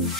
Hello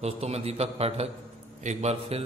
दोस्तों, मैं दीपक पाठक एक बार फिर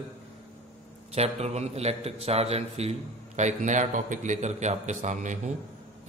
chapter 1 electric charge and field का एक नया टॉपिक लेकर के आपके सामने हूँ,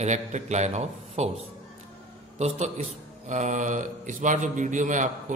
इलेक्ट्रिक लाइन ऑफ फोर्स। दोस्तों इस बार जो वीडियो मैं आप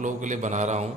लोगों के लिए बना रहा हूँ,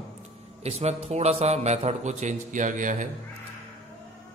इसमें थोड़ा सा मेथड को चेंज किया गया है।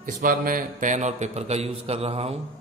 इस बार मैं पेन और पेपर का यूज़ कर रहा हूँ।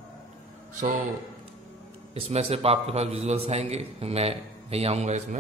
इसमें सिर्फ आपके पास विजुअल्स आएंगे, मैं नहीं आऊँगा इसमें।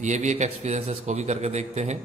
ये भी एक एक्सपीरियंस है, इसको भी करके देखते हैं।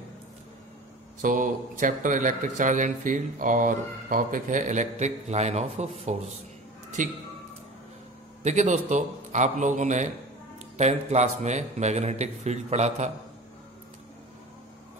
Chapter electric charge and field और टॉपिक है इलेक्ट्रिक लाइन ऑफ फोर्स। ठीक, देखिए दोस्तों, आप लोगों ने 10th क्लास में मैग्नेटिक फील्ड पढ़ा था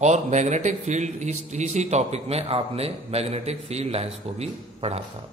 और मैग्नेटिक फील्ड इसी टॉपिक में आपने मैग्नेटिक फील्ड लाइंस को भी पढ़ा था।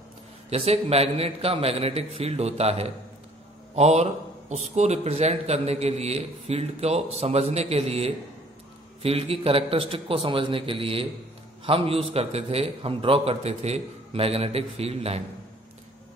जैसे एक मैग्नेट का मैग्नेटिक फील्ड होता है और उसको रिप्रेजेंट करने के लिए, फील्ड को समझने के लिए, फील्ड की कैरेक्टरिस्टिक को समझने के लिए हम ड्रॉ करते थे मैग्नेटिक फील्ड लाइन।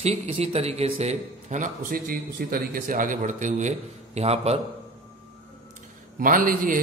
ठीक इसी तरीके से है ना, उसी तरीके से आगे बढ़ते हुए यहाँ पर मान लीजिए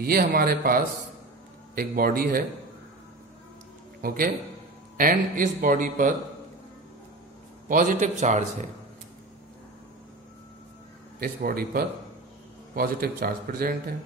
ये हमारे पास एक बॉडी है, ओके, एंड इस बॉडी पर पॉजिटिव चार्ज है। इस बॉडी पर पॉजिटिव चार्ज प्रेजेंट है,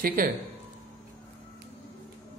ठीक है।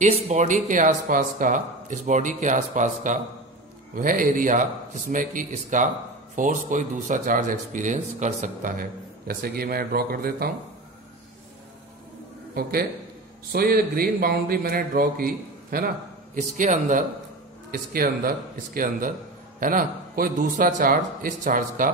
इस बॉडी के आसपास का वह एरिया जिसमें कि इसका फोर्स कोई दूसरा चार्ज एक्सपीरियंस कर सकता है, जैसे कि मैं ड्रॉ कर देता हूं, ओके। ये ग्रीन बाउंड्री मैंने ड्रॉ की है ना, इसके अंदर है ना, कोई दूसरा चार्ज इस चार्ज का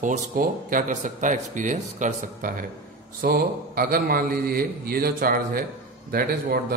फोर्स को क्या कर सकता है, एक्सपीरियंस कर सकता है। अगर मान लीजिए ये जो चार्ज है दैट इज व्हाट द,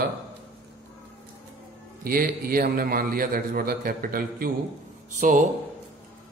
ये हमने मान लिया that is what the capital Q।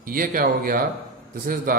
ये क्या हो गया, this is the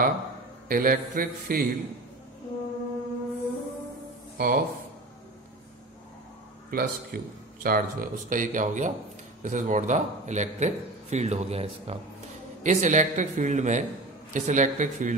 electric field of plus Q। Charge है उसका ये क्या हो गया, this is what the electric field हो गया इसका। इस इलेक्ट्रिक फील्ड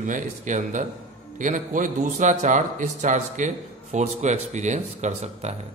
में इसके अंदर, ठीक है ना, कोई दूसरा चार्ज इस चार्ज के फोर्स को एक्सपीरियंस कर सकता है,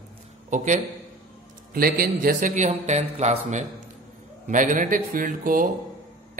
ओके। लेकिन जैसे कि हम 10th क्लास में मैग्नेटिक फील्ड को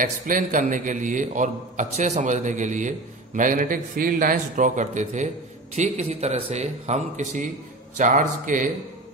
एक्सप्लेन करने के लिए और अच्छे समझने के लिए मैग्नेटिक फील्ड लाइंस ड्रॉ करते थे, ठीक इसी तरह से हम किसी चार्ज के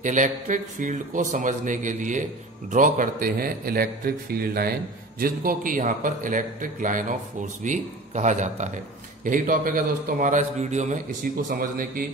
इलेक्ट्रिक फील्ड को समझने के लिए ड्रॉ करते हैं इलेक्ट्रिक फील्ड लाइन, जिनको कि यहाँ पर इलेक्ट्रिक लाइन ऑफ फोर्स भी कहा जाता है। यही टॉपिक है दोस्तों हमारा इस वीडियो में, इसी को समझने की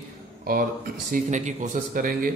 और सीखने की कोशिश करेंगे,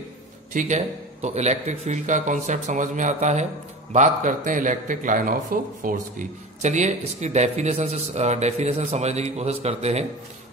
ठीक है। तो इलेक्ट्रिक फील्ड का कॉन्सेप्ट समझ में आता है, बात करते हैं इलेक्ट्रिक लाइन ऑफ फोर्स की। चलिए इसकी डेफिनेशन समझने की कोशिश करते हैं।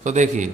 तो देखिए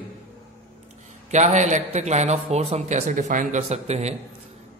क्या है इलेक्ट्रिक लाइन ऑफ फोर्स, हम कैसे डिफाइन कर सकते हैं।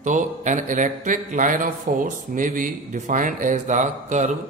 तो an electric line of force may be defined as the curve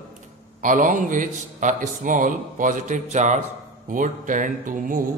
along which a small positive charge would tend to move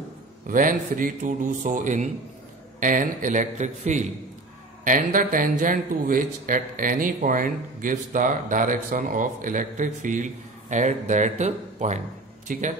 when free to do so in an electric field, and the tangent to which at any point gives the direction of electric field at that point। ठीक है,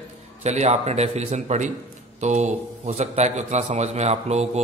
चलिए आपने definition पढ़ी तो हो सकता है कि उतना समझ में आप लोगों को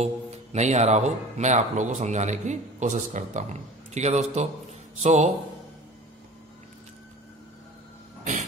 नहीं आ रहा हो, मैं आप लोगों को समझाने की कोशिश करता हूं, ठीक है दोस्तों।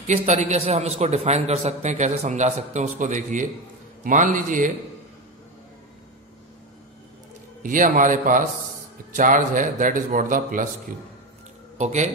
किस तरीके से हम इसको डिफाइन कर सकते हैं, कैसे समझा सकते हैं उसको देखिए। मान लीजिए ये हमारे पास चार्ज है that is what the plus Q, okay.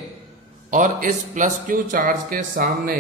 और इस प्लस Q चार्ज के सामने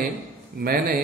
मैंने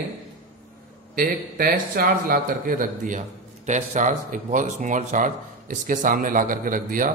एक टेस्ट चार्ज ला करके रख दिया, टेस्ट चार्ज एक बहुत स्मॉल चार्ज इसके सामने ला करके रख दिया,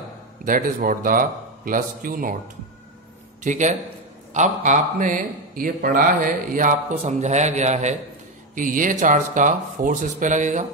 that is what the plus Q not, ठीक है। अब आपने ये पढ़ा है या आपको समझाया गया है कि ये चार्ज का फोर्स इस पे लगेगा,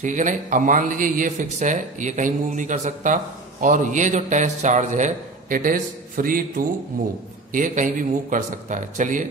ठीक है नहीं। अब मान लीजिए ये फिक्स है, ये कहीं मूव नहीं कर सकता, और ये जो टेस्ट चार्ज है it is free to move, ये कहीं भी मूव कर सकता है। चलिए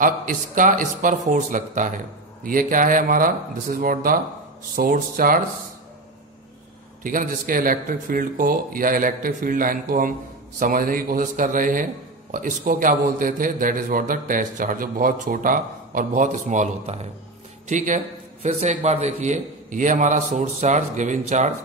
अब इसका इस पर फोर्स लगता है, ये क्या है हमारा, this is what the source charge, ठीक है ना, जिसके इलेक्ट्रिक फील्ड को या इलेक्ट्रिक फील्ड लाइन को हम समझने की कोशिश कर रहे हैं। और इसको क्या बोलते थे, that is what the test charge, जो बहुत छोटा और बहुत स्मॉल होता है। ठीक है, फिर से एक बार देखिए, ये हमारा सोर्स चार्ज, गिवन चार्ज,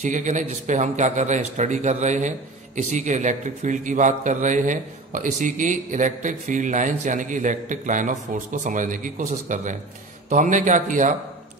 ठीक है कि नहीं, जिसपे हम क्या कर रहे हैं, स्टडी कर रहे हैं, इसी के इलेक्ट्रिक फील्ड की बात कर रहे हैं और इसी की इलेक्ट्रिक फील्ड लाइंस यानी कि इलेक्ट्रिक लाइन ऑफ फोर्स को समझने की कोशिश कर रहे हैं। तो हमने क्या किया,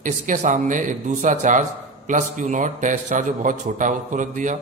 इसके सामने एक दूसरा charge plus Q not test charge जो बहुत छोटा उसको रख दिया,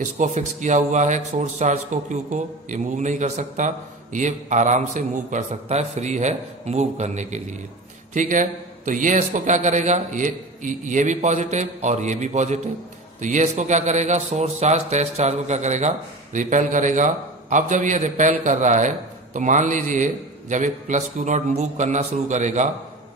इसको फिक्स किया हुआ है सोर्स चार्ज को, क्यू को, ये मूव नहीं कर सकता, ये आराम से मूव कर सकता है, फ्री है मूव करने के लिए। ठीक है, तो ये इसको क्या करेगा, ये भी पॉजिटिव और ये भी पॉजिटिव, तो ये इसको क्या करेगा, सोर्स चार्ज टेस्ट चार्ज को क्या करेगा, रिपेल करेगा। अब जब ये रिपेल कर रहा है तो मान लीजिए जब ये प्लस क्यू नॉट मूव करना शुरू करेगा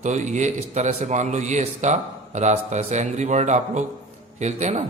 तो ये इस तरह से, मान लो ये इसका रास्ता, ऐसे एंग्री बर्ड आप लोग खेलते हैं ना,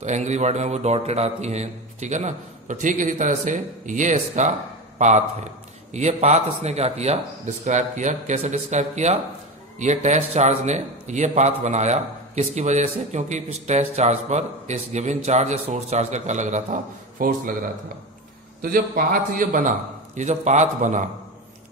तो एंग्री बर्ड में वो डॉटेड आती हैं, ठीक है ना, तो ठीक इसी तरह से ये इसका पाथ है। ये पाथ इसने क्या किया, डिस्क्राइब किया। कैसे डिस्क्राइब किया, ये टेस्ट चार्ज ने ये पाथ बनाया, किसकी वजह से, क्योंकि इस टेस्ट चार्ज पर इस गिवन चार्ज या सोर्स चार्ज का क्या लग रहा था, फोर्स लग रहा था। तो जो पाथ ये बना, ये जो पाथ बना,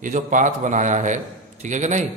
ये जो पाथ बनाया है, ठीक है कि नहीं,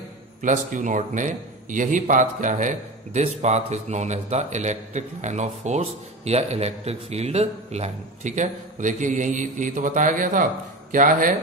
प्लस क्यू नॉट ने, यही पाथ क्या है, this path is known as the electric line of force या इलेक्ट्रिक फील्ड लाइन। ठीक है, तो देखिए यही तो बताया गया था। क्या है,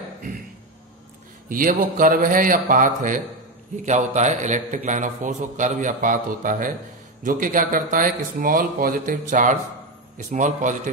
ये वो कर्व है या पाथ है, ये क्या होता है, इलेक्ट्रिक लाइन ऑफ फोर्स वो कर्व या पाथ होता है जो कि क्या करता है, स्मॉल पॉजिटिव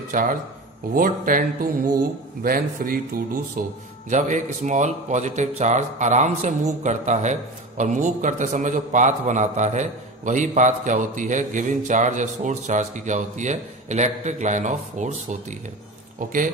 चार्ज वो tend to move when free to do so. जब एक स्मॉल पॉजिटिव चार्ज आराम से मूव करता है और मूव करते समय जो पाथ बनाता है वही पाथ क्या होती है, गिवन चार्ज या सोर्स चार्ज की क्या होती है, इलेक्ट्रिक लाइन ऑफ फोर्स होती है। ओके,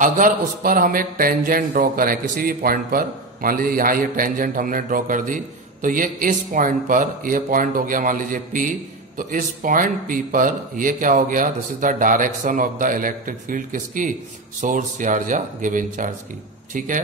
अगर उस पर हम एक टेंजेंट ड्रॉ करें किसी भी पॉइंट पर, मान लीजिए यहाँ ये टेंजेंट हमने ड्रॉ कर दी, तो ये इस पॉइंट पर, ये पॉइंट हो गया मान लीजिए P, तो इस पॉइंट P पर ये क्या हो गया, this is the direction of the electric field, किसकी, सोर्स चार्ज या गिवन चार्ज की। ठीक है,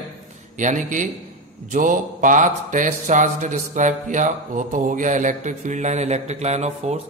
यानी कि जो पाथ टेस्ट चार्ज ने डिस्क्राइब किया वो तो हो गया electric field line, electric line of force,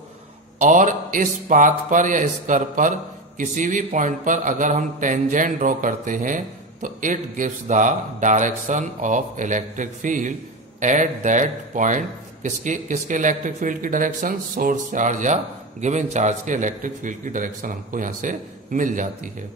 और इस पाथ पर या इस कर्व पर किसी भी पॉइंट पर अगर हम टेंजेंट ड्रॉ करते हैं तो it gives the direction of electric field at that point. किसके इलेक्ट्रिक फील्ड की डायरेक्शन, सोर्स चार्ज या गिवन चार्ज के इलेक्ट्रिक फील्ड की डायरेक्शन हमको यहां से मिल जाती है।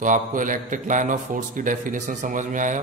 तो आपको इलेक्ट्रिक लाइन ऑफ फोर्स की डेफिनेशन समझ में आया,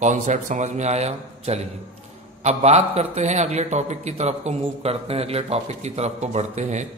कॉन्सेप्ट समझ में आया। चलिए अब बात करते हैं अगले टॉपिक की तरफ को मूव करते हैं, अगले टॉपिक की तरफ को बढ़ते हैं।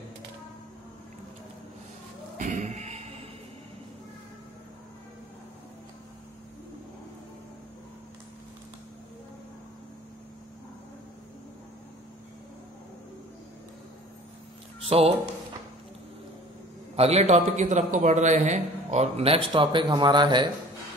अगले टॉपिक की तरफ को बढ़ रहे हैं और नेक्स्ट टॉपिक हमारा है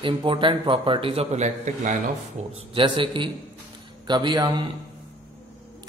important properties of electric line of force. जैसे कि कभी हम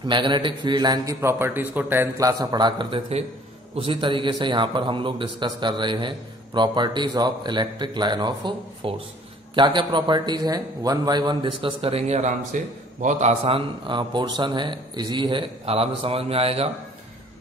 मैग्नेटिक फील्ड लाइन की प्रॉपर्टीज को 10th क्लास में पढ़ा करते थे, उसी तरीके से यहाँ पर हम लोग डिस्कस कर रहे हैं properties of electric line of force. क्या क्या प्रॉपर्टीज हैं, 1 बाय 1 डिस्कस करेंगे आराम से। बहुत आसान पोर्शन है, इजी है, आराम से समझ में आएगा।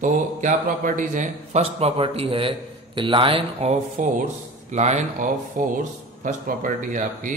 तो क्या प्रॉपर्टीज हैं, फर्स्ट प्रॉपर्टी है कि line of force, first property है आपकी,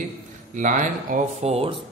line of force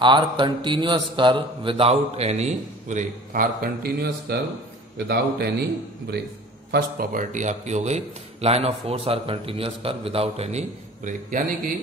are continuous curve without any break, are continuous curve without any break. First property आपकी हो गई, line of force are continuous curve without any break. यानी कि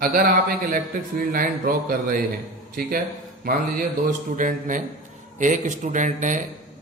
अगर आप एक इलेक्ट्रिक फील्ड लाइन ड्रॉ कर रहे हैं, ठीक है, मान लीजिए दो स्टूडेंट ने, एक स्टूडेंट ने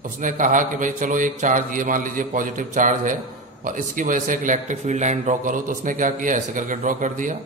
उसने कहा कि भाई चलो एक चार्ज, ये मान लीजिए पॉजिटिव चार्ज है और इसकी वजह से एक इलेक्ट्रिक फील्ड लाइन ड्रॉ करो, तो उसने क्या किया, ऐसे करके ड्रॉ कर दिया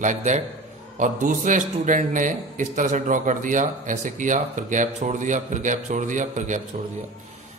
लाइक दैट। और दूसरे स्टूडेंट ने इस तरह से ड्रॉ कर दिया, ऐसे किया, फिर गैप छोड़ दिया, फिर गैप छोड़ दिया, फिर गैप छोड़ दिया।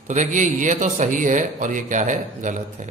तो देखिए ये तो सही है और ये क्या है, गलत है।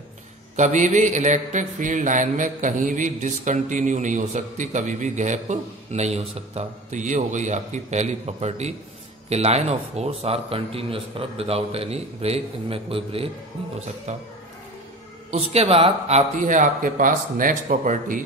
कभी भी इलेक्ट्रिक फील्ड लाइन में कहीं भी डिसकंटिन्यू नहीं हो सकती, कभी भी गैप नहीं हो सकता। तो ये हो गई आपकी पहली प्रॉपर्टी कि line of force are continuous curve without any break, इनमें कोई ब्रेक नहीं हो सकता। उसके बाद आती है आपके पास नेक्स्ट प्रॉपर्टी,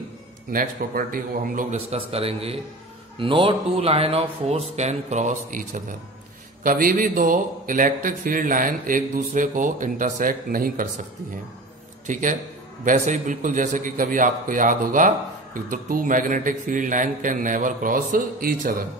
नेक्स्ट प्रॉपर्टी को हम लोग डिस्कस करेंगे, no two line of force can cross each other. कभी भी दो इलेक्ट्रिक फील्ड लाइन एक दूसरे को इंटरसेक्ट नहीं कर सकती हैं, ठीक है। वैसे ही बिल्कुल जैसे कि कभी आपको याद होगा the two magnetic field line can never cross each other.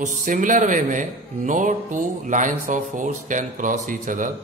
उस सिमिलर वे में no two lines of force can cross each other.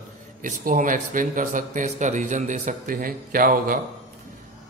इसको हम एक्सप्लेन कर सकते हैं, इसका रीजन दे सकते हैं। क्या होगा,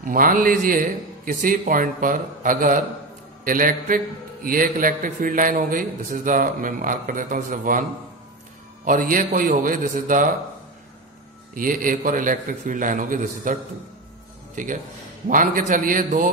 मान लीजिए किसी पॉइंट पर अगर ये एक इलेक्ट्रिक फील्ड लाइन हो गई, दिस इज द, मैं मार्क कर देता हूं, दिस इज 1, और ये कोई हो गई, दिस इज द, ये एक और इलेक्ट्रिक फील्ड लाइन होगी, दिस इज द 2। ठीक है, मान के चलिए दो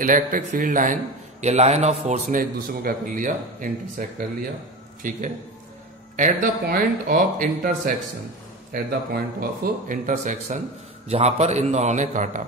इलेक्ट्रिक फील्ड लाइन या लाइन ऑफ फोर्स ने एक दूसरे को क्या कर लिया, इंटरसेक्ट कर लिया। ठीक है, at the point of intersection, at the point of intersection, जहां पर इन दोनों ने काटा,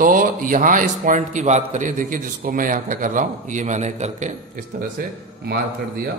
तो यहां इस पॉइंट की बात करिए, देखिए जिसको मैं यहां क्या कर रहा हूं, ये मैंने करके इस तरह से मार्क कर दिया,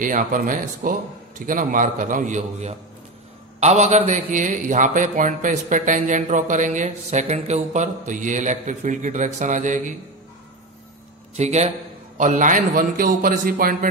ये यहां पर मैं इसको, ठीक है ना, मार्क कर रहा हूं, ये हो गया। अब अगर देखिए यहां पे पॉइंट पे इस पे टेंजेंट ड्रॉ करेंगे सेकंड के ऊपर, तो ये इलेक्ट्रिक फील्ड की डायरेक्शन आ जाएगी। ठीक है, और लाइन 1 के ऊपर इसी पॉइंट पे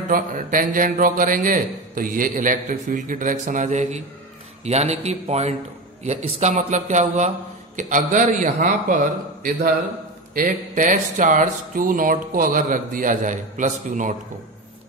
टेंजेंट ड्रॉ करेंगे तो ये इलेक्ट्रिक फील्ड की डायरेक्शन आ जाएगी। यानी कि पॉइंट, या इसका मतलब क्या हुआ कि अगर यहां पर इधर एक टेस्ट चार्ज Q0 को अगर रख दिया जाए, प्लस Q0 को,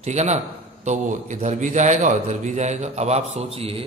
ठीक है ना, तो वो इधर भी जाएगा और इधर भी जाएगा। अब आप सोचिए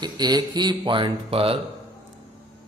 कि एक ही पॉइंट पर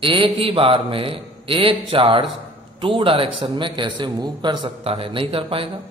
एक ही बार में एक चार्ज 2 डायरेक्शन में कैसे मूव कर सकता है, नहीं कर पाएगा।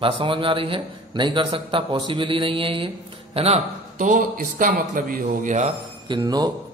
बात समझ में आ रही है, नहीं कर सकता, पॉसिबल ही नहीं है ये, है ना। तो इसका मतलब ये हो गया कि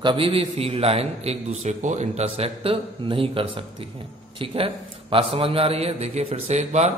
कभी भी फील्ड लाइन एक दूसरे को इंटरसेक्ट नहीं कर सकती है। ठीक है, बात समझ में आ रही है। देखिए फिर से एक बार,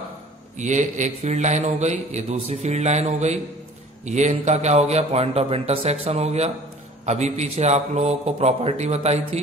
ये एक फील्ड लाइन हो गई, ये दूसरी फील्ड लाइन हो गई, ये इनका क्या हो गया, पॉइंट ऑफ इंटरसेक्शन हो गया। अभी पीछे आप लोगों को प्रॉपर्टी बताई थी,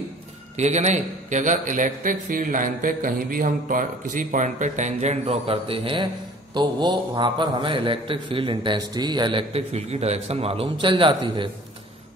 ठीक है नहीं, कि अगर इलेक्ट्रिक फील्ड लाइन पे कहीं भी हम किसी पॉइंट पे टेंजेंट ड्रॉ करते हैं तो वो वहां पर हमें इलेक्ट्रिक फील्ड इंटेंसिटी या इलेक्ट्रिक फील्ड की डायरेक्शन मालूम चल जाती है।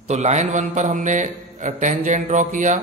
तो लाइन 1 पर हमने टेंजेंट ड्रॉ किया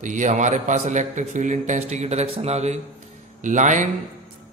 तो ये हमारे पास इलेक्ट्रिक फील्ड इंटेंसिटी की डायरेक्शन आ गई। लाइन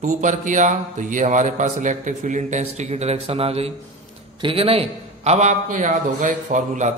2 पर किया तो ये हमारे पास इलेक्ट्रिक फील्ड इंटेंसिटी की डायरेक्शन आ गई। ठीक है नहीं। अब आपको याद होगा एक फॉर्मूला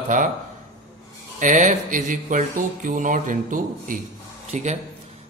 था F is equal to Q0 into E। ठीक है,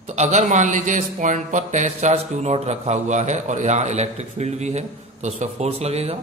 तो अगर मान लीजिए इस पॉइंट पर टेस्ट चार्ज Q0 रखा हुआ है और यहाँ इलेक्ट्रिक फील्ड भी है तो उस पर फोर्स लगेगा।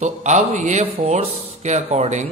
तो अब ये फोर्स के अकॉर्डिंग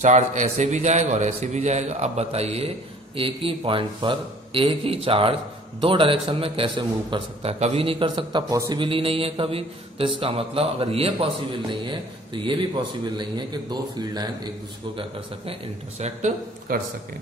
चार्ज ऐसे भी जाएगा और ऐसे भी जाएगा। अब बताइए एक ही पॉइंट पर एक ही चार्ज 2 डायरेक्शन में कैसे मूव कर सकता है, कभी नहीं कर सकता, पॉसिबल ही नहीं है कभी। तो इसका मतलब अगर ये पॉसिबल नहीं है तो ये भी पॉसिबल नहीं है कि 2 फील्ड लाइन एक दूसरे को क्या कर सकें, इंटरसेक्ट कर सकें।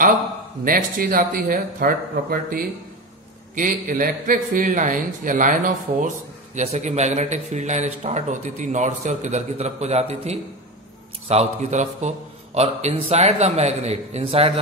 अब नेक्स्ट चीज आती है थर्ड प्रॉपर्टी कि इलेक्ट्रिक फील्ड लाइंस या लाइन ऑफ फोर्स, जैसे कि मैग्नेटिक फील्ड लाइन स्टार्ट होती थी नॉर्थ से और किधर की तरफ को जाती थी, साउथ की तरफ को, और इनसाइड द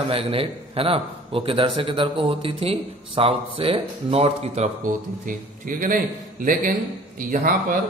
मैग्नेट है ना, वो किधर से किधर को होती थी, साउथ से नॉर्थ की तरफ को होती थी। ठीक है कि नहीं। लेकिन यहां पर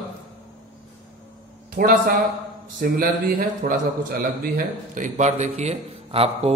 थोड़ा सा सिमिलर भी है, थोड़ा सा कुछ अलग भी है। तो एक बार देखिए, आपको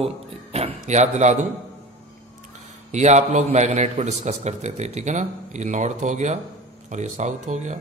याद दिला दूं, ये आप लोग मैग्नेट को डिस्कस करते थे, ठीक है ना। ये नॉर्थ हो गया और ये साउथ हो गया,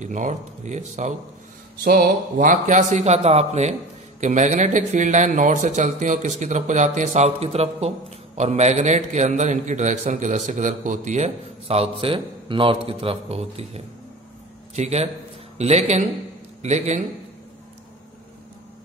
ये नॉर्थ और ये साउथ। सो वहां क्या सीखा था आपने कि मैग्नेटिक फील्ड लाइन नॉर्थ से चलती है और किसकी तरफ को जाती है, साउथ की तरफ को, और मैग्नेट के अंदर इनकी डायरेक्शन किधर से किधर को होती है, साउथ से नॉर्थ की तरफ को होती है। ठीक है, लेकिन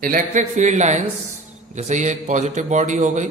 इलेक्ट्रिक फील्ड लाइंस, जैसे ये एक पॉजिटिव बॉडी हो गई,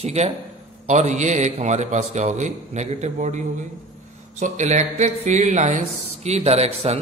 ठीक है, और ये एक हमारे पास क्या हो गई, नेगेटिव बॉडी हो गई। सो इलेक्ट्रिक फील्ड लाइंस की डायरेक्शन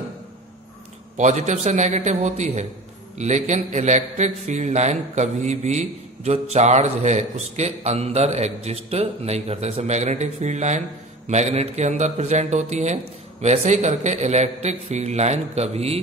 पॉजिटिव से नेगेटिव होती है, लेकिन इलेक्ट्रिक फील्ड लाइन कभी भी जो चार्ज है उसके अंदर एग्जिस्ट नहीं करता। जैसे मैग्नेटिक फील्ड लाइन मैग्नेट के अंदर प्रेजेंट होती है, वैसे ही करके इलेक्ट्रिक फील्ड लाइन कभी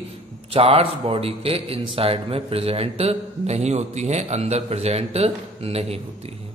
चार्ज बॉडी के इनसाइड में प्रेजेंट नहीं होती है, अंदर प्रेजेंट नहीं होती है।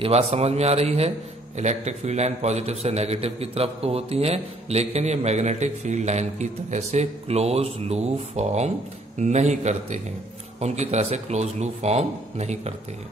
ये बात समझ में आ रही है। इलेक्ट्रिक फील्ड लाइन पॉजिटिव से नेगेटिव की तरफ को होती है, लेकिन ये मैग्नेटिक फील्ड लाइन की तरह से क्लोज लूप फॉर्म नहीं करते हैं, उनकी तरह से क्लोज लूप फॉर्म नहीं करते हैं।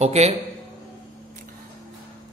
ओके,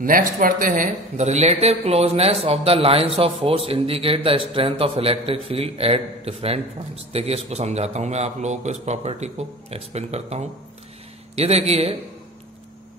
नेक्स्ट पढ़ते हैं, the relative closeness of the lines of force indicate the strength of electric field at different points. देखिए इसको समझाता हूं मैं आप लोगों को, इस प्रॉपर्टी को एक्सप्लेन करता हूं। ये देखिए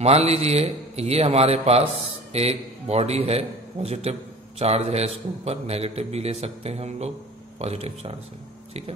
मान लीजिए ये हमारे पास एक बॉडी है, पॉजिटिव चार्ज है इसके ऊपर, नेगेटिव भी ले सकते हैं हम लोग, पॉजिटिव चार्ज है, ठीक है।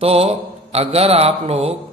तो अगर आप लोग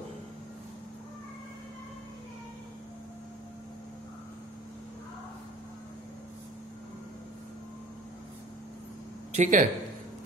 ठीक है,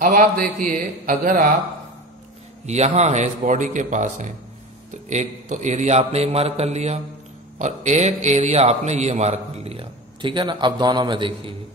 अब आप देखिए अगर आप यहां हैं, इस बॉडी के पास हैं, तो एक तो एरिया आपने मार्क कर लिया और एक एरिया आपने ये मार्क कर लिया, ठीक है ना। अब दोनों में देखिए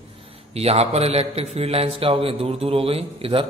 यहां पर इलेक्ट्रिक फील्ड लाइंस क्या हो गई, दूर दूर हो गई इधर,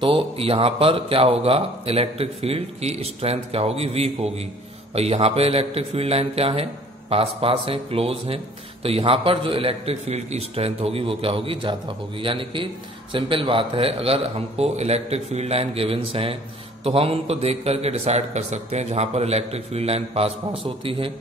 तो यहां पर क्या होगा, इलेक्ट्रिक फील्ड की स्ट्रेंथ क्या होगी, वीक होगी। और यहां पर इलेक्ट्रिक फील्ड लाइन क्या है, पास पास है, क्लोज है, तो यहां पर जो इलेक्ट्रिक फील्ड की स्ट्रेंथ होगी वो क्या होगी, ज्यादा होगी। यानी कि सिंपल बात है, अगर हमको इलेक्ट्रिक फील्ड लाइन गिवंस हैं तो हम उनको देख करके डिसाइड कर सकते हैं, जहां पर इलेक्ट्रिक फील्ड लाइन पास पास होती है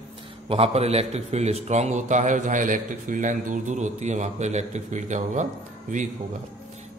वहां पर इलेक्ट्रिक फील्ड स्ट्रांग होता है, और जहां इलेक्ट्रिक फील्ड लाइन दूर दूर होती है वहां पर इलेक्ट्रिक फील्ड क्या होगा, वीक होगा,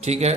ठीक है।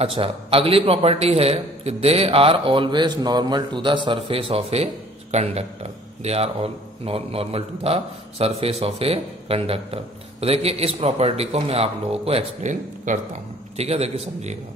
अच्छा, अगली प्रॉपर्टी है कि they are always normal to the surface of a conductor, they are all normal to the surface of a conductor. तो देखिए इस प्रॉपर्टी को मैं आप लोगों को एक्सप्लेन करता हूं, ठीक है। देखिए समझिएगा,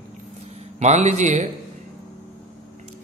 मान लीजिए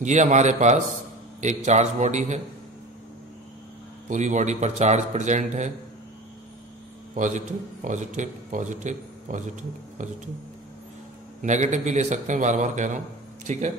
ये हमारे पास एक चार्ज बॉडी है, पूरी बॉडी पर चार्ज प्रेजेंट है, positive positive positive positive positive, negative भी ले सकते हैं, बार बार कह रहा हूं, ठीक है।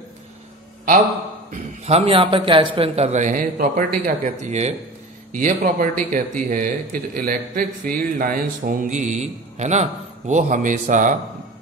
अब हम यहां पर क्या एक्सप्लेन कर रहे हैं, प्रॉपर्टी क्या कहती है, ये प्रॉपर्टी कहती है कि जो इलेक्ट्रिक फील्ड लाइंस होंगी, है ना, वो हमेशा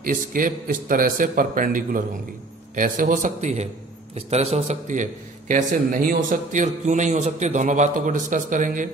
इसके इस तरह से परपेंडिकुलर होंगी। ऐसे हो सकती है, इस तरह से हो सकती है, कैसे नहीं हो सकती और क्यों नहीं हो सकती, दोनों बातों को डिस्कस करेंगे।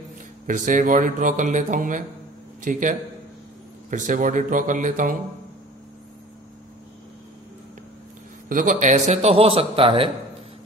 फिर से बॉडी ड्रॉ कर लेता हूं मैं, ठीक है, फिर से बॉडी ड्रॉ कर लेता हूं। तो देखो ऐसे तो हो सकता है,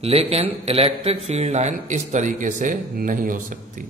लेकिन इलेक्ट्रिक फील्ड लाइन इस तरीके से नहीं हो सकती।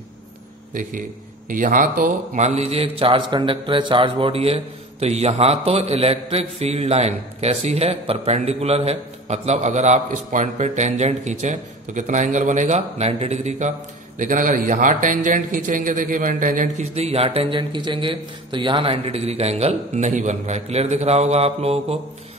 देखिए यहां तो मान लीजिए एक चार्ज कंडक्टर है, चार्ज बॉडी है, तो यहां तो इलेक्ट्रिक फील्ड लाइन कैसी है, परपेंडिकुलर है। मतलब अगर आप इस पॉइंट पे टेंजेंट खींचें तो कितना एंगल बनेगा, 90 डिग्री का। लेकिन अगर यहां टेंजेंट खींचेंगे, देखिए मैंने टेंजेंट खींच दी, यहां टेंजेंट खींचेंगे तो यहां 90 डिग्री का एंगल नहीं बन रहा है। क्लियर दिख रहा होगा आप लोगों को।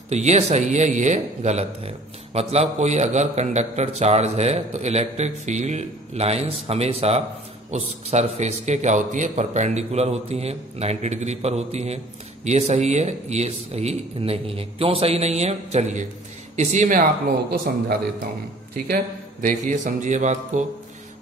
तो ये सही है, ये गलत है। मतलब कोई अगर कंडक्टर चार्ज है तो इलेक्ट्रिक फील्ड लाइंस हमेशा उस सरफेस के क्या होती है, परपेंडिकुलर होती हैं, 90 डिग्री पर होती हैं। ये सही है, ये सही नहीं है। क्यों सही नहीं है, चलिए इसी में आप लोगों को समझा देता हूं, ठीक है। देखिए समझिए बात को।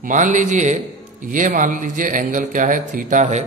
मान लीजिए एंगल क्या है, थीटा है।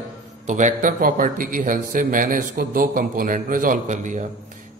तो वेक्टर प्रॉपर्टी की हेल्प से मैंने इसको दो कंपोनेंट में सॉल्व कर लिया।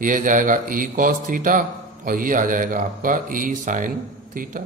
ये जाएगा ई कॉस थीटा और ये आ जाएगा आपका E sine theta,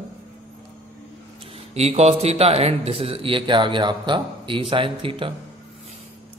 E cos theta and this is, ये क्या आ गया आपका ई साइन थीटा,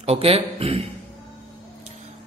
ओके।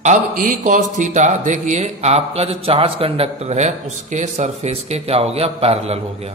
अब ई कॉस थीटा देखिए आपका जो चार्ज कंडक्टर है उसके सरफेस के क्या हो गया, पैरेलल हो गया।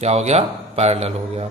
क्या हो गया, पैरेलल हो गया।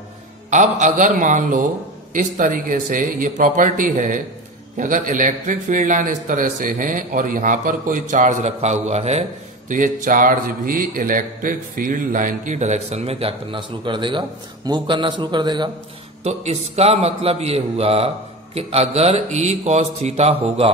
अब अगर मान लो इस तरीके से ये प्रॉपर्टी है कि अगर इलेक्ट्रिक फील्ड लाइन इस तरह से है और यहां पर कोई चार्ज रखा हुआ है तो ये चार्ज भी इलेक्ट्रिक फील्ड लाइन की डायरेक्शन में क्या करना शुरू कर देगा, मूव करना शुरू कर देगा। तो इसका मतलब ये हुआ कि अगर ई कॉस थीटा होगा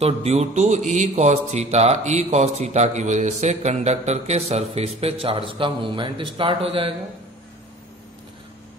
तो due to E cos theta की वजह से कंडक्टर के सरफेस पे चार्ज का मूवमेंट स्टार्ट हो जाएगा।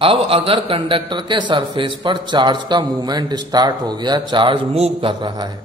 अब अगर कंडक्टर के सरफेस पर चार्ज का मूवमेंट स्टार्ट हो गया, चार्ज मूव कर रहा है,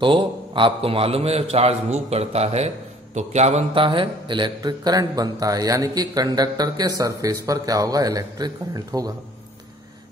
तो आपको मालूम है चार्ज मूव करता है तो क्या बनता है, इलेक्ट्रिक करंट बनता है। यानी कि कंडक्टर के सरफेस पर क्या होगा, इलेक्ट्रिक करंट होगा।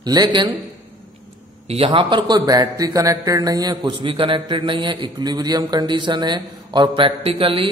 लेकिन यहां पर कोई बैटरी कनेक्टेड नहीं है, कुछ भी कनेक्टेड नहीं है, इक्विलिब्रियम कंडीशन है और प्रैक्टिकली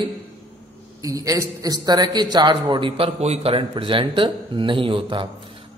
इस तरह की चार्ज बॉडी पर कोई करंट प्रेजेंट नहीं होता।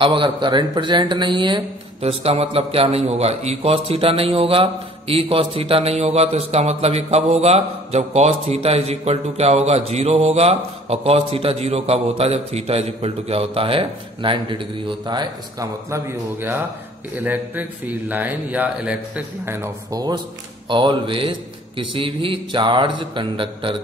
अब अगर करंट प्रेजेंट नहीं है तो इसका मतलब क्या नहीं होगा, ई कॉस थीटा नहीं होगा। ई कॉस थीटा नहीं होगा तो इसका मतलब ये कब होगा, जब cos theta is equal to क्या होगा, 0 होगा। और कॉस थीटा 0 कब होता है, जब थीटा इज इक्वल टू क्या होता है, 90 डिग्री होता है। इसका मतलब ये हो गया कि इलेक्ट्रिक फील्ड लाइन या electric line of force always किसी भी चार्ज कंडक्टर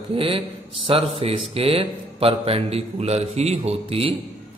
के सरफेस के परपेंडिकुलर ही होती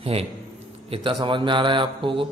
है। इतना समझ में आ रहा है आपको।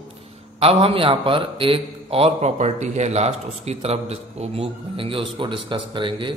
अब हम यहाँ पर एक और प्रॉपर्टी है लास्ट, उसकी तरफ मूव करेंगे, उसको डिस्कस करेंगे।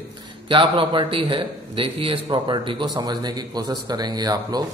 क्या प्रॉपर्टी है, देखिए इस प्रॉपर्टी को समझने की कोशिश करेंगे आप लोग।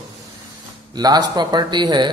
लास्ट प्रॉपर्टी है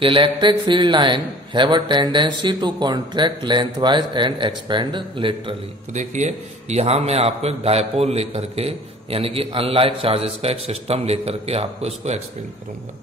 कि electric field line have a tendency to contract lengthwise and expand laterally. तो देखिए यहां मैं आपको एक डायपोल लेकर के, यानी कि अनलाइक चार्जेस का एक सिस्टम लेकर के आपको इसको एक्सप्लेन करूंगा।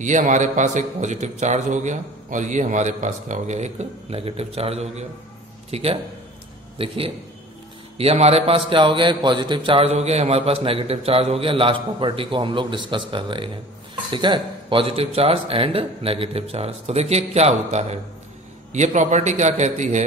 ये हमारे पास एक पॉजिटिव चार्ज हो गया और ये हमारे पास क्या हो गया, एक नेगेटिव चार्ज हो गया। ठीक है, देखिए ये हमारे पास क्या हो गया, एक पॉजिटिव चार्ज हो गया, हमारे पास नेगेटिव चार्ज हो गया। लास्ट प्रॉपर्टी को हम लोग डिस्कस कर रहे हैं। ठीक है, positive charge and negative charge. तो देखिए क्या होता है, ये प्रॉपर्टी क्या कहती है,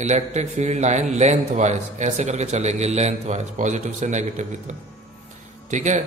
electric field line length wise ऐसे करके चलेंगे, लेंथ वाइज पॉजिटिव से नेगेटिव की तरफ। ठीक है,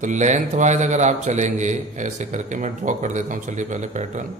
तो लेंथ वाइज अगर आप चलेंगे ऐसे करके, मैं ड्रॉ कर देता हूं, चलिए पहले पैटर्न।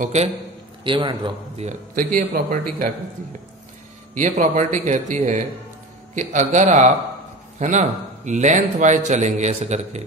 ओके, ये मैंने ड्रॉ कर दिया। देखिए ये प्रॉपर्टी क्या कहती है, ये प्रॉपर्टी कहती है कि अगर आप है ना लेंथ वाइज चलेंगे ऐसे करके,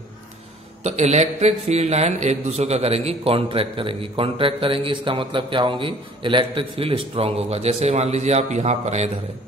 तो इलेक्ट्रिक फील्ड लाइन एक दूसरे का करेंगी, कॉन्ट्रैक्ट करेंगी। कॉन्ट्रैक्ट करेंगी इसका मतलब क्या होगी, इलेक्ट्रिक फील्ड स्ट्रांग होगा। जैसे मान लीजिए आप यहां पर हैं, इधर है,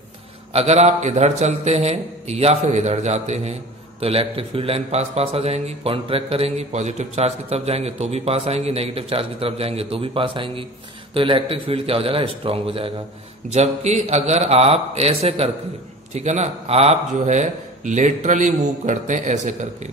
अगर आप इधर चलते हैं या फिर इधर जाते हैं तो इलेक्ट्रिक फील्ड लाइन पास पास आ जाएंगी, कॉन्ट्रैक्ट करेंगी, पॉजिटिव चार्ज की तरफ जाएंगे तो भी पास आएंगी, नेगेटिव चार्ज की तरफ जाएंगे तो भी पास आएंगी। तो इलेक्ट्रिक फील्ड क्या हो जाएगा, स्ट्रांग हो जाएगा। जबकि अगर आप ऐसे करके, ठीक है ना, आप जो है लेटरली मूव करते हैं ऐसे करके,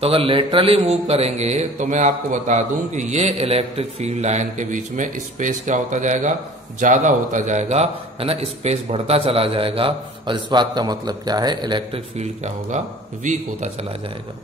तो अगर लेटरली मूव करेंगे तो मैं आपको बता दूं कि ये इलेक्ट्रिक फील्ड लाइन के बीच में स्पेस क्या होता जाएगा, ज्यादा होता जाएगा, है ना, स्पेस बढ़ता चला जाएगा। और इस बात का मतलब क्या है, इलेक्ट्रिक फील्ड क्या होगा, वीक होता चला जाएगा।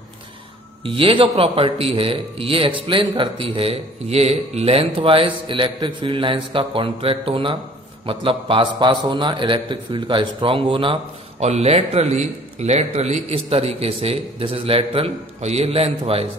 ये जो प्रॉपर्टी है ये एक्सप्लेन करती है ये length wise electric field lines का कॉन्ट्रैक्ट होना, मतलब पास पास होना, इलेक्ट्रिक फील्ड का स्ट्रांग होना, और लेटरली इस तरीके से, दिस इज लेटरल और ये लेंथ वाइज।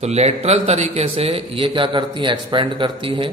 तो लेटरल तरीके से ये क्या करती है, एक्सपेंड करती है।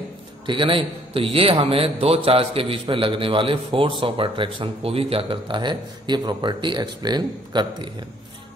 ठीक है नहीं, तो ये हमें दो चार्ज के बीच में लगने वाले फोर्स ऑफ अट्रैक्शन को भी क्या करता है, ये प्रॉपर्टी एक्सप्लेन करती है।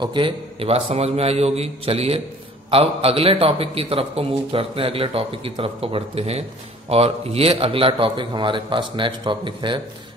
ओके, ये बात समझ में आई होगी। चलिए अब अगले टॉपिक की तरफ को मूव करते हैं, अगले टॉपिक की तरफ को बढ़ते हैं। और ये अगला टॉपिक हमारे पास नेक्स्ट टॉपिक है,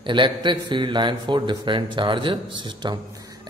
electric field line for different charge system.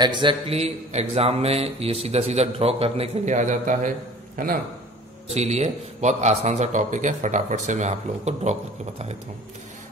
Exactly exam में ये सीधा सीधा ड्रॉ करने के लिए आ जाता है ना, इसीलिए बहुत आसान सा टॉपिक है, फटाफट से मैं आप लोगों को ड्रॉ करके बता देता हूँ।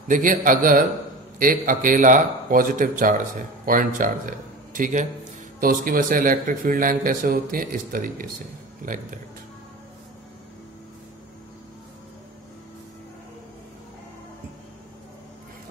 देखिए अगर एक अकेला पॉजिटिव चार्ज है, पॉइंट चार्ज है, ठीक है, तो उसकी वजह से इलेक्ट्रिक फील्ड लाइन कैसे होती है, इस तरीके से, like that.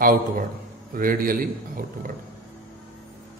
Outward, radially outward.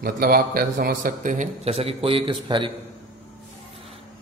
मतलब आप कैसे समझ सकते हैं, जैसे कि कोई एक स्फेरिक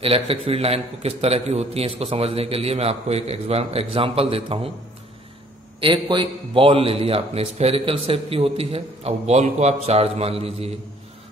इलेक्ट्रिक फील्ड लाइन को किस तरह की होती है, इसको समझने के लिए मैं आपको एक एग्जांपल देता हूं। एक कोई बॉल ले लिया आपने, स्फेरिकल शेप की होती है, अब बॉल को आप चार्ज मान लीजिए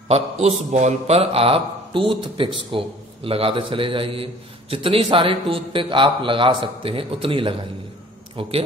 और उस बॉल पर आप टूथपिक्स को लगाते चले जाइए। जितनी सारी टूथपिक आप लगा सकते हैं उतनी लगाइए। ओके,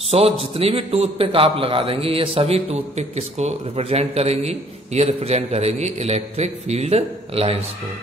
सो जितनी भी टूथपिक आप लगा देंगे, ये सभी टूथपिक किसको रिप्रेजेंट करेंगी, ये रिप्रेजेंट करेंगी इलेक्ट्रिक फील्ड लाइंस को।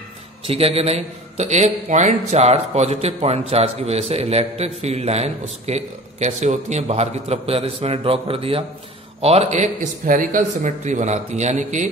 ठीक है कि नहीं। तो एक point charge, positive point charge की वजह से इलेक्ट्रिक फील्ड लाइन उसके कैसे होती है, बाहर की तरफ को जाती है, जिसमें मैंने ड्रॉ कर दिया, और एक स्फेरिकल सिमेट्री बनाती है। यानी कि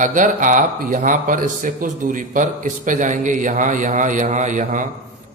अगर आप यहां पर इससे कुछ दूरी पर इस पे जाएंगे, यहां यहां यहां यहां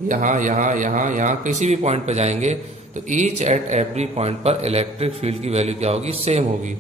यहां यहां यहां यहां किसी भी पॉइंट पे जाएंगे, तो ईच एट एवरी पॉइंट पर इलेक्ट्रिक फील्ड की वैल्यू क्या होगी, सेम होगी।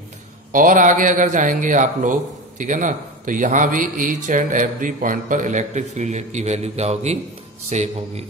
और आगे अगर जाएंगे आप लोग, ठीक है ना, तो यहां भी ईच एंड एवरी पॉइंट पर इलेक्ट्रिक फील्ड की वैल्यू क्या होगी, सेम होगी।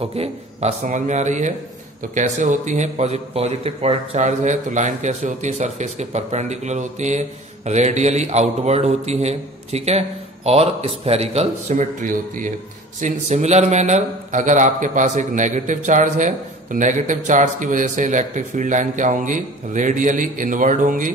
ओके, बात समझ में आ रही है। तो कैसे होती है, पॉजिटिव पॉइंट चार्ज है तो लाइन कैसे होती है, सरफेस के परपेंडिकुलर होती है, रेडियली आउटवर्ड होती है, ठीक है, और स्फेरिकल सिमेट्री होती है। सिमिलर मैनर अगर आपके पास एक नेगेटिव चार्ज है तो नेगेटिव चार्ज की वजह से इलेक्ट्रिक फील्ड लाइन क्या होंगी, रेडियली इनवर्ड होंगी,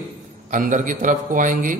अंदर की तरफ को आएंगी,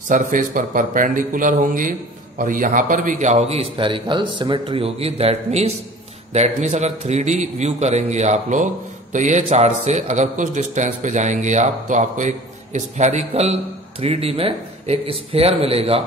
सरफेस पर परपेंडिकुलर होंगी, और यहां पर भी क्या होगी, स्फेरिकल सिमेट्री होगी। दैट मीन्स अगर 3D व्यू करेंगे आप लोग तो ये चार्ज से अगर कुछ डिस्टेंस पे जाएंगे आप तो आपको एक स्फेरिकल 3D में एक स्फेयर मिलेगा।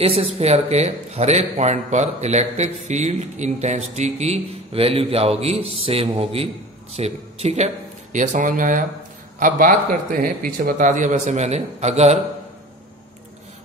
इस स्फेयर के हर एक पॉइंट पर इलेक्ट्रिक फील्ड इंटेंसिटी की वैल्यू क्या होगी, सेम होगी, सेम। ठीक है, यह समझ में आया। अब बात करते हैं, पीछे बता दिया वैसे मैंने, अगर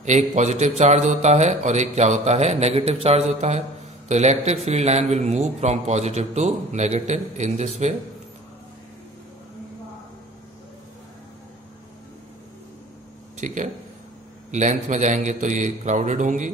एक पॉजिटिव चार्ज होता है और एक क्या होता है, नेगेटिव चार्ज होता है, तो electric field line will move from positive to negative in this way. ठीक है, लेंथ में जाएंगे तो ये क्राउडेड होंगी,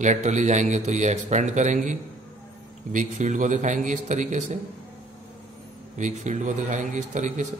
लेटरली जाएंगे तो ये एक्सपेंड करेंगी, वीक फील्ड को दिखाएंगी इस तरीके से, वीक फील्ड को दिखाएंगी इस तरीके से।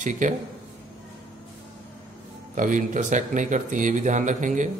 ठीक है, कभी इंटरसेक्ट नहीं करती, ये भी ध्यान रखेंगे।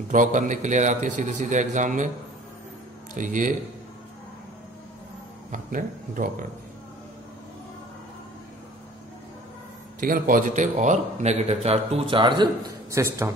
ड्रॉ करने के लिए आती है सीधे सीधे एग्जाम में, तो ये आपने ड्रॉ कर दिया। ठीक है ना, पॉजिटिव और negative charge, two charge system.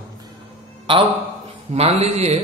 अब मान लीजिए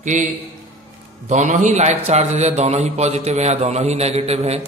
कि दोनों ही लाइक चार्जेज है, दोनों ही पॉजिटिव है या दोनों ही नेगेटिव है,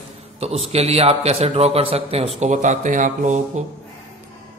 तो उसके लिए आप कैसे ड्रॉ कर सकते हैं उसको बताते हैं आप लोगों को।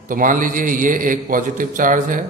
तो मान लीजिए ये एक पॉजिटिव चार्ज है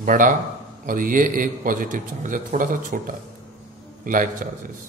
बड़ा, और ये एक पॉजिटिव चार्ज है थोड़ा सा छोटा, लाइक चार्जेस।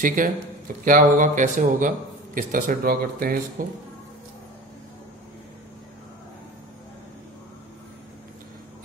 ठीक है, तो क्या होगा, कैसे होगा, किस तरह से ड्रॉ करते हैं इसको।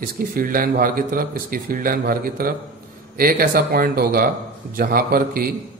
इसकी फील्ड लाइन बाहर की तरफ, इसकी फील्ड लाइन बाहर की तरफ। एक ऐसा पॉइंट होगा जहां पर कि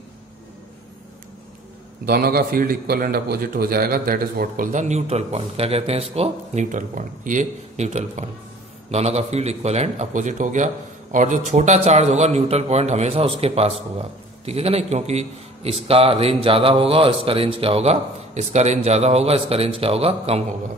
दोनों का फील्ड इक्वल एंड अपोजिट हो जाएगा, that is what called the neutral point. क्या कहते हैं इसको, न्यूट्रल पॉइंट। ये न्यूट्रल पॉइंट, दोनों का फील्ड इक्वल एंड अपोजिट हो गया, और जो छोटा चार्ज होगा न्यूट्रल पॉइंट हमेशा उसके पास होगा। ठीक है ना, क्योंकि इसका रेंज ज्यादा होगा और इसका रेंज क्या होगा, इसका रेंज ज्यादा होगा, इसका रेंज क्या होगा, कम होगा।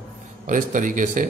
और इस तरीके से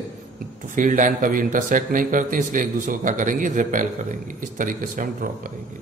फील्ड लाइन कभी इंटरसेक्ट नहीं करती, इसलिए एक दूसरे को क्या करेंगी, रिपेल करेंगी। इस तरीके से हम ड्रॉ करेंगे,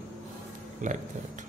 लाइक दैट।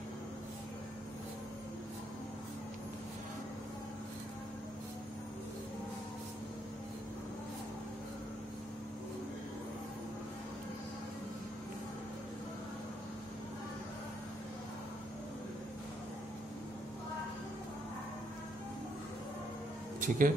ठीक है,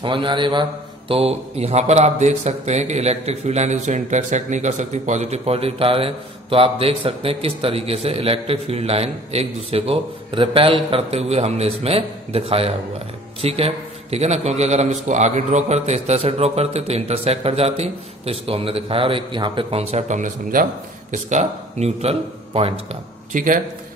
समझ में आ रही है बात। तो यहां पर आप देख सकते हैं कि इलेक्ट्रिक फील्ड लाइन उसे इंटरसेक्ट नहीं कर सकती, पॉजिटिव पॉजिटिव तार है, तो आप देख सकते हैं किस तरीके से इलेक्ट्रिक फील्ड लाइन एक दूसरे को रिपेल करते हुए हमने इसमें दिखाया हुआ है। ठीक है ना, क्योंकि अगर हम इसको आगे ड्रॉ करते, इस तरह से ड्रॉ करते तो इंटरसेक्ट कर जाती, तो इसको हमने दिखाया। और एक यहाँ पे कॉन्सेप्ट हमने समझा किसका, न्यूट्रल पॉइंट का। ठीक है,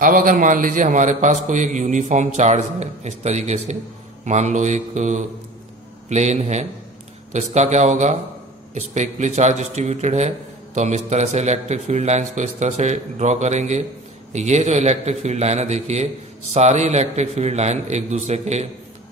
अब अगर मान लीजिए हमारे पास कोई एक यूनिफॉर्म चार्ज है, इस तरीके से मान लो एक प्लेन है, तो इसका क्या होगा, इस पे इक्वली चार्ज डिस्ट्रीब्यूटेड है, तो हम इस तरह से इलेक्ट्रिक फील्ड लाइंस को इस तरह से ड्रॉ करेंगे। ये जो इलेक्ट्रिक फील्ड लाइन है, देखिए सारी इलेक्ट्रिक फील्ड लाइन एक दूसरे के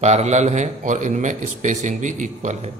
पैरेलल हैं और इनमें स्पेसिंग भी इक्वल है।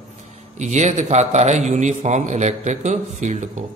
ये दिखाता है यूनिफॉर्म इलेक्ट्रिक फील्ड को।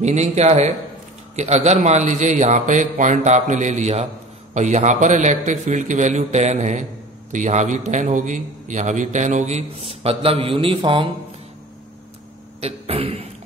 मीनिंग क्या है कि अगर मान लीजिए यहाँ पे एक पॉइंट आपने ले लिया और यहाँ पर इलेक्ट्रिक फील्ड की वैल्यू 10 है, तो यहां भी 10 होगी, यहां भी 10 होगी, मतलब यूनिफॉर्म।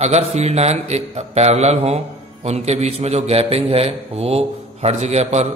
अगर फील्ड लाइन पैरेलल हो, उनके बीच में जो गैपिंग है वो हर जगह पर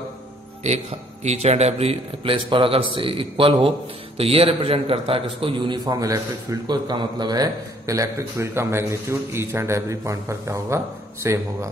एक ईच एंड एवरी प्लेस पर अगर इक्वल हो, तो ये रिप्रेजेंट करता है किसको, यूनिफॉर्म इलेक्ट्रिक फील्ड को। इसका मतलब है कि इलेक्ट्रिक फील्ड का magnitude each and every point पर क्या होगा, सेम होगा।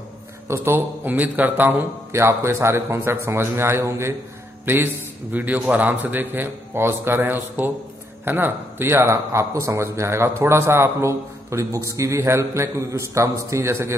दोस्तों उम्मीद करता हूं कि आपको ये सारे कॉन्सेप्ट समझ में आए होंगे। प्लीज वीडियो को आराम से देखें, पॉज करें उसको, है ना, तो ये आपको समझ में आएगा। थोड़ा सा आप लोग थोड़ी बुक्स की भी हेल्प लें, क्योंकि कुछ टर्म्स थी जैसे कि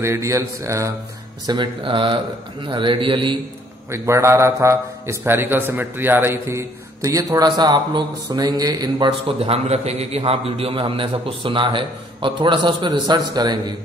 रेडियली एक वर्ड आ रहा था, स्फेरिकल सिमेट्री आ रही थी, तो ये थोड़ा सा आप लोग सुनेंगे, इन वर्ड्स को ध्यान में रखेंगे कि हाँ वीडियो में हमने ऐसा कुछ सुना है, और थोड़ा सा उस पर रिसर्च करेंगे,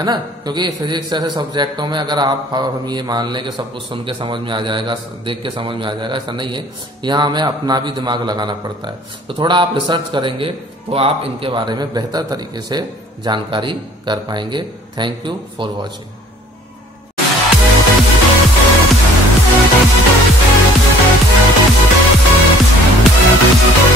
है ना। क्योंकि फिजिक्स जैसे सब्जेक्टों में अगर आप हम ये मान लें कि सब कुछ सुन के समझ में आ जाएगा, देख के समझ में आ जाएगा, ऐसा नहीं है। यहाँ हमें अपना भी दिमाग लगाना पड़ता है। तो थोड़ा आप रिसर्च करेंगे तो आप इनके बारे में बेहतर तरीके से जानकारी कर पाएंगे। Thank you for watching.